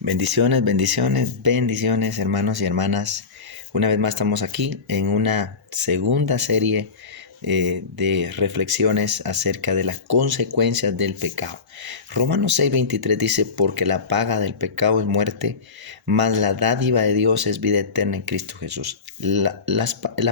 Bendiciones, bendiciones, bendiciones, hermanos y hermanas. Una vez más estamos aquí en una segunda serie de reflexiones acerca de las consecuencias del pecado. Romanos 6:23 dice, porque la paga del pecado es muerte, mas la dádiva de Dios es vida eterna en Cristo Jesús. La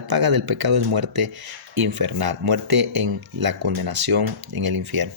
paga del pecado es muerte infernal, muerte en la condenación en el infierno.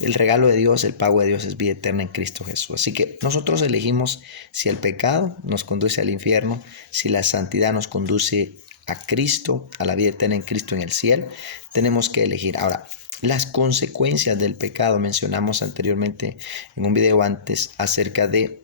El regalo de Dios, el pago de Dios es vida eterna en Cristo Jesús. Así que nosotros elegimos si el pecado nos conduce al infierno, si la santidad nos conduce a Cristo, a la vida eterna en Cristo en el cielo. Tenemos que elegir. Ahora, las consecuencias del pecado, mencionamos anteriormente en un video antes acerca de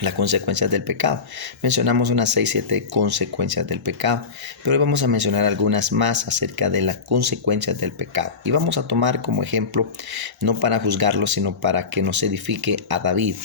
las consecuencias del pecado. Mencionamos unas 6-7 consecuencias del pecado, pero hoy vamos a mencionar algunas más acerca de las consecuencias del pecado. Y vamos a tomar como ejemplo, no para juzgarlo, sino para que nos edifique a David.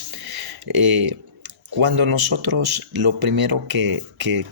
Cuando nosotros, lo primero que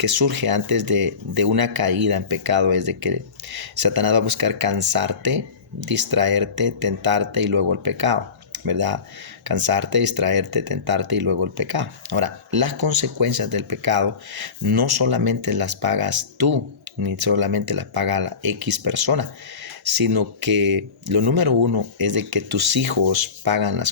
surge antes de una caída en pecado es de que Satanás va a buscar cansarte, distraerte, tentarte y luego el pecado, ¿verdad? Cansarte, distraerte, tentarte y luego el pecado. Ahora, las consecuencias del pecado no solamente las pagas tú, ni solamente las paga la X persona, sino que lo número uno es de que tus hijos pagan las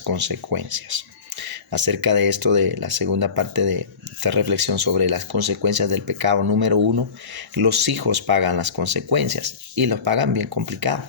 consecuencias. Acerca de esto, de la segunda parte de esta reflexión sobre las consecuencias del pecado, número uno, los hijos pagan las consecuencias y los pagan bien complicado.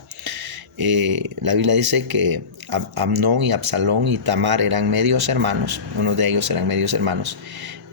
La Biblia dice que Amnón y Absalón y Tamar eran medios hermanos, uno de ellos eran medios hermanos,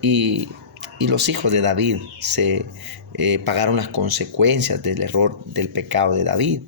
y los hijos de David se pagaron las consecuencias del error, del pecado de David.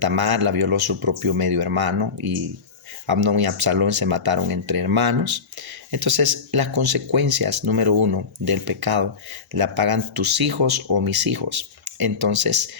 Tamar la violó su propio medio hermano y Amnón y Absalón se mataron entre hermanos. Entonces, las consecuencias, número uno, del pecado, la pagan tus hijos o mis hijos. Entonces,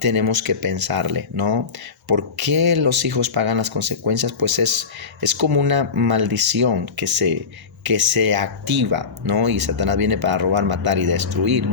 tenemos que pensarle, ¿no? ¿Por qué los hijos pagan las consecuencias? Pues es como una maldición que se activa, ¿no? Y Satanás viene para robar, matar y destruir.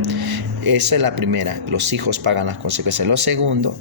Esa es la primera, los hijos pagan las consecuencias. Lo segundo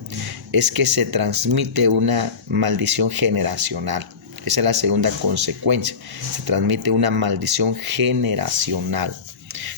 es que se transmite una maldición generacional. Esa es la segunda consecuencia. Se transmite una maldición generacional.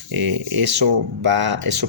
Eso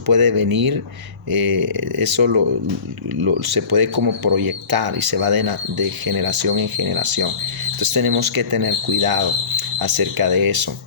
puede venir, se puede como proyectar y se va de generación en generación. Entonces tenemos que tener cuidado acerca de eso.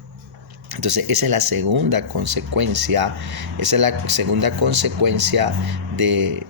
Entonces esa es la segunda consecuencia, de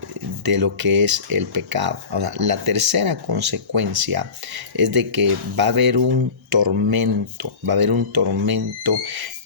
lo que es el pecado. Ahora, la tercera consecuencia es de que va a haber un tormento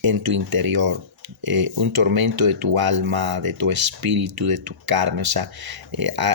en tu interior. Un tormento de tu alma, de tu espíritu, de tu carne. O sea,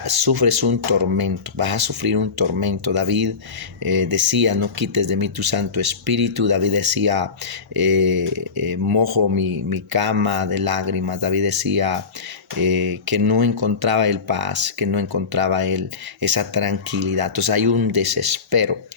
sufres un tormento, vas a sufrir un tormento. David decía, no quites de mí tu santo espíritu. David decía, mojo mi cama de lágrimas. David decía que no encontraba él paz, que no encontraba él esa tranquilidad. Entonces hay un desespero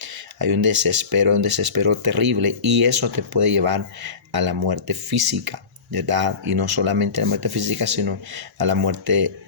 terrible, y eso te puede llevar a la muerte física, ¿verdad? Y no solamente a la muerte física, sino a la muerte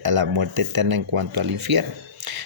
eterna en cuanto al infierno.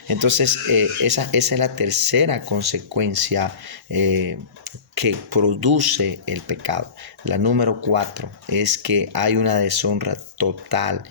Entonces, esa es la tercera consecuencia que produce el pecado. La número 4 es que hay una deshonra total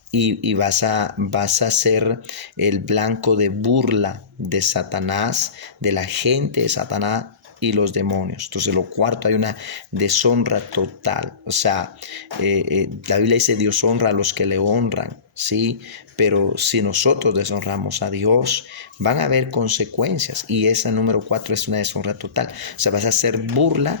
y vas a ser el blanco de burla de Satanás, de la gente de Satanás y los demonios. Entonces, lo cuarto, hay una deshonra total. O sea, la Biblia dice, Dios honra a los que le honran, ¿sí? Pero si nosotros deshonramos a Dios, van a haber consecuencias, y esa número 4 es una deshonra total. O sea, vas a hacer burla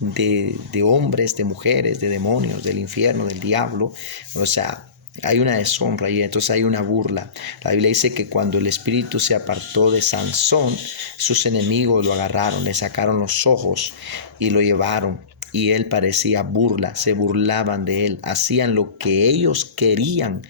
de hombres, de mujeres, de demonios, del infierno, del diablo. O sea, hay una deshonra y entonces hay una burla. La Biblia dice que cuando el espíritu se apartó de Sansón, sus enemigos lo agarraron, le sacaron los ojos y lo llevaron. Y él parecía burla, se burlaban de él, hacían lo que ellos querían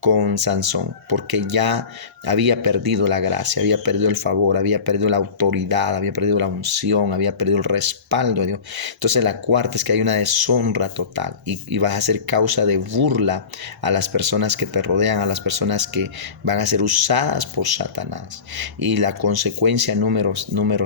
con Sansón, porque ya había perdido la gracia, había perdido el favor, había perdido la autoridad, había perdido la unción, había perdido el respaldo de Dios. Entonces la cuarta es que hay una deshonra total y vas a ser causa de burla a las personas que te rodean, a las personas que van a ser usadas por Satanás. Y la consecuencia número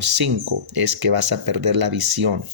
5 es que vas a perder la visión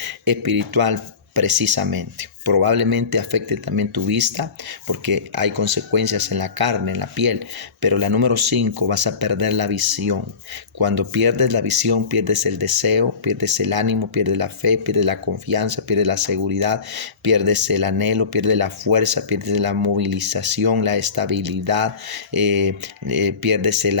espiritual precisamente. Probablemente afecte también tu vista porque hay consecuencias en la carne, en la piel. Pero la número 5, vas a perder la visión. Cuando pierdes la visión, pierdes el deseo, pierdes el ánimo, pierdes la fe, pierdes la confianza, pierdes la seguridad, pierdes el anhelo, pierdes la fuerza, pierdes la movilización, la estabilidad, pierdes el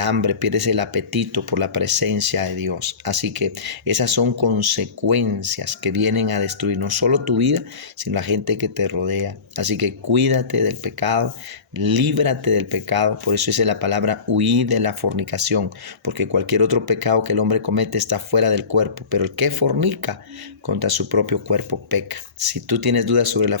hambre, pierdes el apetito por la presencia de Dios. Así que esas son consecuencias que vienen a destruir no solo tu vida, sino la gente que te rodea. Así que cuídate del pecado, líbrate del pecado. Por eso dice la palabra huir de la fornicación, porque cualquier otro pecado que el hombre comete está fuera del cuerpo, pero el que fornica contra su propio cuerpo peca. Si tú tienes dudas sobre la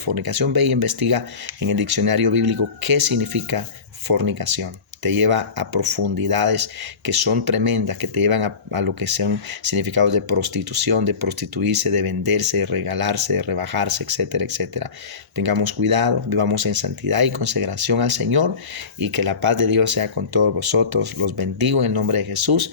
fornicación, ve y investiga en el diccionario bíblico qué significa fornicación. Te lleva a profundidades que son tremendas, que te llevan a lo que son significados de prostitución, de prostituirse, de venderse, de regalarse, de rebajarse, etcétera, etcétera. Tengamos cuidado, vivamos en santidad y consagración al Señor, y que la paz de Dios sea con todos vosotros. Los bendigo en el nombre de Jesús.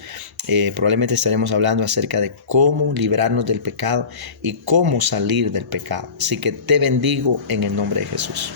Probablemente estaremos hablando acerca de cómo librarnos del pecado y cómo salir del pecado. Así que te bendigo en el nombre de Jesús.